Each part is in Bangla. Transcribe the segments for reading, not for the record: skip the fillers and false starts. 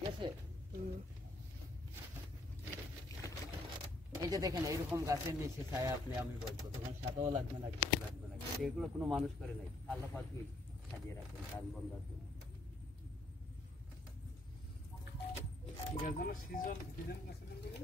ঠিক আছে? এই যে দেখেন এইরকম গাছের নিচে ছায়া আপনি আমি বলবো তখন সাদাও লাগবে না, কিছু লাগবে না, এগুলো কোনো মানুষ করে নাই, আল্লাহ পাকই সাজিয়ে রাখেন কান বন্ধ আছে।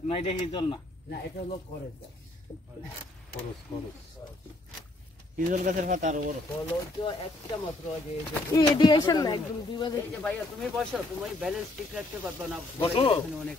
না এটা হিজল না, না এটা হলো খরচ গাছ। হিজল গাছের পাতা আরো বড়। একটা মাত্র যে রেডিয়েশন না একদম বিবাদে। এই যে ভাইয়া তুমি বসো, তুমি ব্যালেন্স ঠিক রাখতে পারবে না, বসো অনেক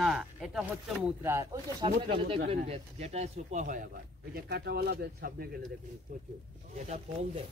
না, এটা হচ্ছে মুত্রা। ওই যে সামনে গেলে দেখবেন বেত, যেটা সোপা হয়, আবার ওই যে কাটাওয়ালা বেত সামনে গেলে দেখবেন প্রচুর, যেটা ফল দেয়,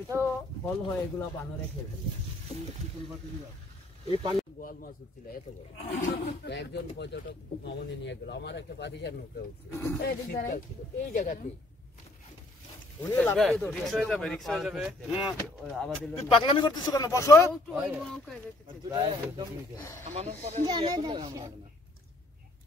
এটাও ফল হয়, এগুলা বানরে খেলে। এই পানি গোয়াল মাছ উঠছিল এত বড়, একজন পর্যটক মামনি নিয়ে গেল, আমার একটা বাতিজার নৌকা উঠছিল এই জায়গাতে। পাগলামি করতেছো কেন? বসো।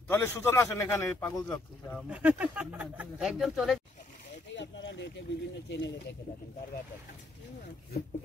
তাহলে সুতন আসেন এখানে, পাগল যাত একদম চলে। এটাই আপনারা নেটে বিভিন্ন চ্যানেলে দেখে থাকেন,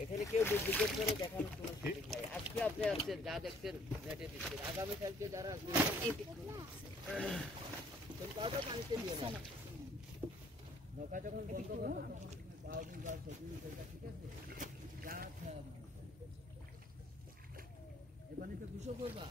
এখানে কেউ ডুপ্লিকেট করে দেখানোর কোনো সুযোগ নাই। আজকে আপনি আসছেন, যা দেখছেন নেটে দিচ্ছেন, আগামীকালকে যারা আসবেন পানিতে দিয়ে না, নৌকা যখন বন্ধ করবে পানিতে গুছো করবা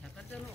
সাঁতার জানো?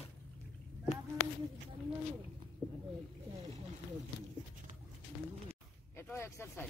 এটাও এক্সারসাইজ।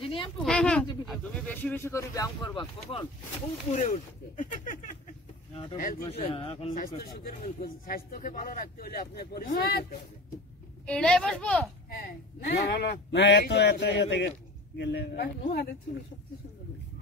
তুমি বেশি বেশি করে ব্যায়াম করবা, কখন উপরে উঠতে। স্বাস্থ্যকে ভালো রাখতে হলে আপনার পরিশ্রম করতে হবে। এটাই বসবো।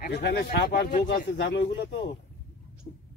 এখানে সাপ আর যোগ আছে, জানো এগুলো তো?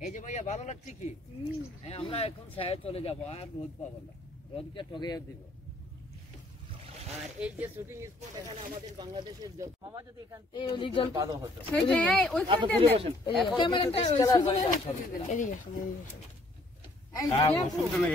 এই যে ভাইয়া ভালো লাগছে কি? হ্যাঁ, আমরা এখন ছায়া চলে যাব, আর রোদ পাবো না, রোদকে ঠকিয়ে দিব। আর এই যে শুটিং স্পট এখানে আমাদের বাংলাদেশের সমাজ যদি এখান থেকে ভালো হতো,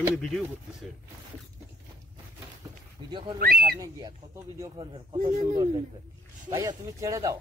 এমনি ভিডিও করতেছে, ভিডিও করবেন সামনে গিয়া, কত ভিডিও করবেন, কত সুন্দর দেখবে। ভাইয়া তুমি ছেড়ে দাও,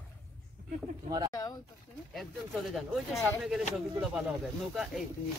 তোমার একদম চলে যান, ওই যে সামনে গেলে ছবিগুলো ভালো হবে। নৌকা এই তুমি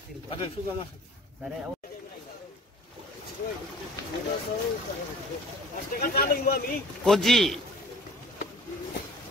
কোজি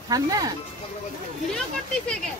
ঠান্ডা ভিডিও করতেছে কে?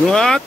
নুহাত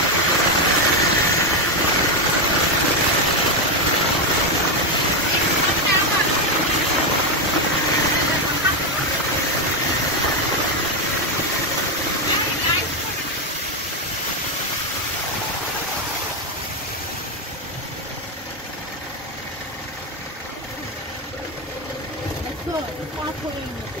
পাথরের মতো।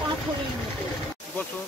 পাথরের মতো। বছর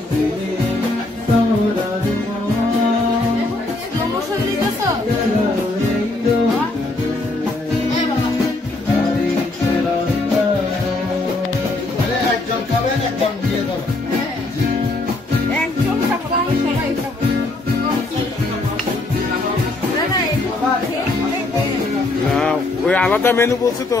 ওই আলাদা মেনু বলছে তো,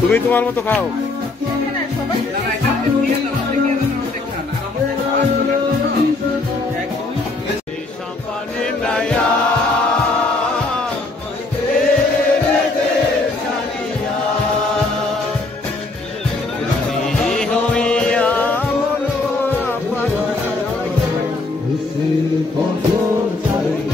তুমি তোমার মতো খাও।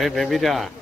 Hey, baby, da.